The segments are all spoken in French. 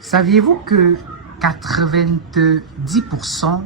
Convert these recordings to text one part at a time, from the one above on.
Saviez-vous que 90%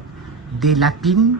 des lapines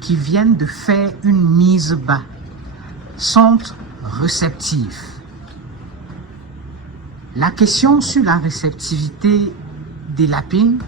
qui viennent de faire une mise bas sont réceptives? La question sur la réceptivité des lapines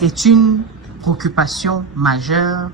est une préoccupation majeure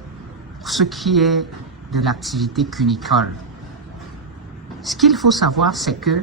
pour ce qui est de l'activité cunicole. Ce qu'il faut savoir, c'est que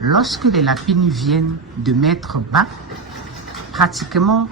lorsque les lapines viennent de mettre bas, pratiquement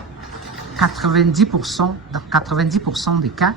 90%, dans 90% des cas,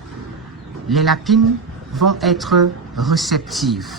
les lapines vont être réceptives.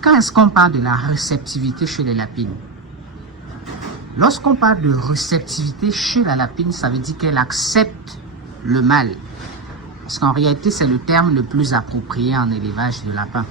Quand est-ce qu'on parle de la réceptivité chez les lapines? Lorsqu'on parle de réceptivité chez la lapine, ça veut dire qu'elle accepte le mâle. Parce qu'en réalité, c'est le terme le plus approprié en élevage de lapins.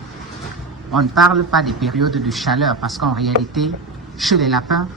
On ne parle pas des périodes de chaleur parce qu'en réalité, chez les lapins,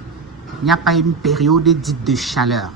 il n'y a pas une période dite de chaleur.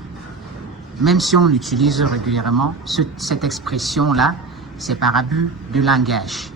Même si on l'utilise régulièrement, cette expression-là, c'est par abus de langage.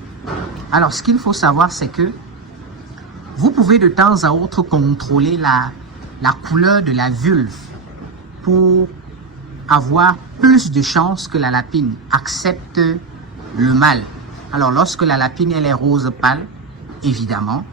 Alors, ce qu'il faut savoir, c'est que vous pouvez de temps à autre contrôler la couleur de la vulve pour avoir plus de chances que la lapine accepte le mâle. Alors, lorsque la lapine elle est rose pâle, évidemment,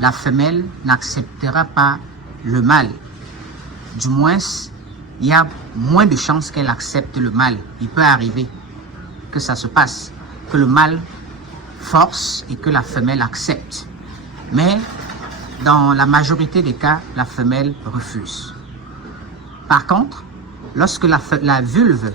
la femelle n'acceptera pas le mâle. Du moins, il y a moins de chances qu'elle accepte le mâle. Il peut arriver que ça se passe, que le mâle force et que la femelle accepte. Mais dans la majorité des cas, la femelle refuse. Par contre, lorsque la vulve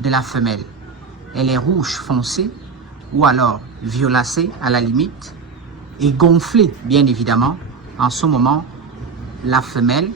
de la femelle, elle est rouge foncé ou alors violacée à la limite et gonflée, bien évidemment, en ce moment, la femelle,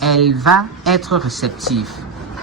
elle va être réceptive.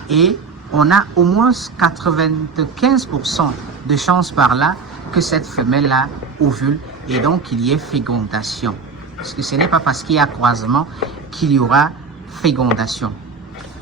Et on a au moins 95% de chances par là que cette femelle-là ovule et donc il y ait fécondation. Parce que ce n'est pas parce qu'il y a croisement qu'il y aura fécondation.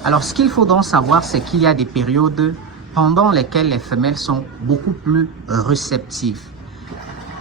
Alors, ce qu'il faut donc savoir, c'est qu'il y a des périodes pendant lesquelles les femelles sont beaucoup plus réceptives.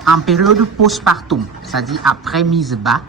En période postpartum, c'est-à-dire après mise bas,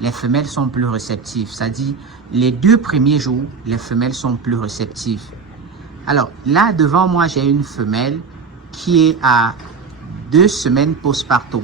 les femelles sont plus réceptives. C'est-à-dire les 2 premiers jours, les femelles sont plus réceptives. Alors, là, devant moi, j'ai une femelle qui est à 2 semaines postpartum.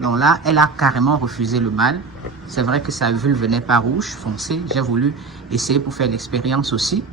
Donc là, elle a carrément refusé le mâle. C'est vrai que sa vulve n'est pas rouge, foncée. J'ai voulu essayer pour faire l'expérience aussi.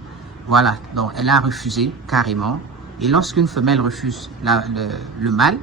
Voilà, donc elle a refusé carrément. Et lorsqu'une femelle refuse le mâle,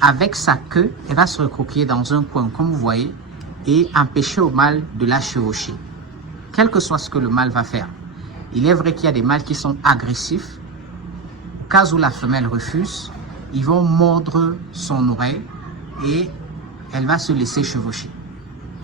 avec sa queue, elle va se recroquiller dans un coin, comme vous voyez, et empêcher au mâle de la chevaucher. Quel que soit ce que le mâle va faire. Il est vrai qu'il y a des mâles qui sont agressifs. Au cas où la femelle refuse, ils vont mordre son oreille et elle va se laisser chevaucher.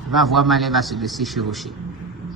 Elle va avoir mal, elle va se laisser chevaucher.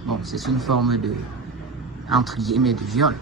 Bon, c'est une forme de, entre guillemets, de viol.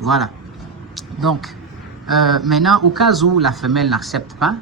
Voilà. Donc, maintenant, au cas où la femelle n'accepte pas,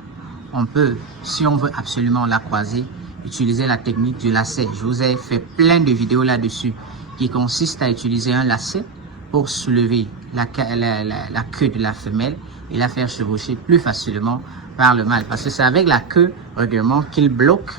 on peut, si on veut absolument la croiser, utiliser la technique du lacet. Je vous ai fait plein de vidéos là-dessus qui consiste à utiliser un lacet pour soulever la queue de la femelle et la faire chevaucher plus facilement par le mâle. Parce que c'est avec la queue régulièrement qu'il bloque,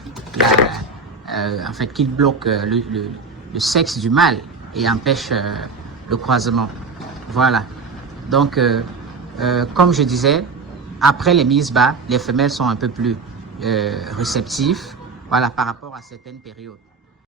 le sexe du mâle et empêche le croisement. Voilà. Donc, comme je disais, après les mises bas, les femelles sont un peu plus réceptives, voilà, par rapport à certaines périodes.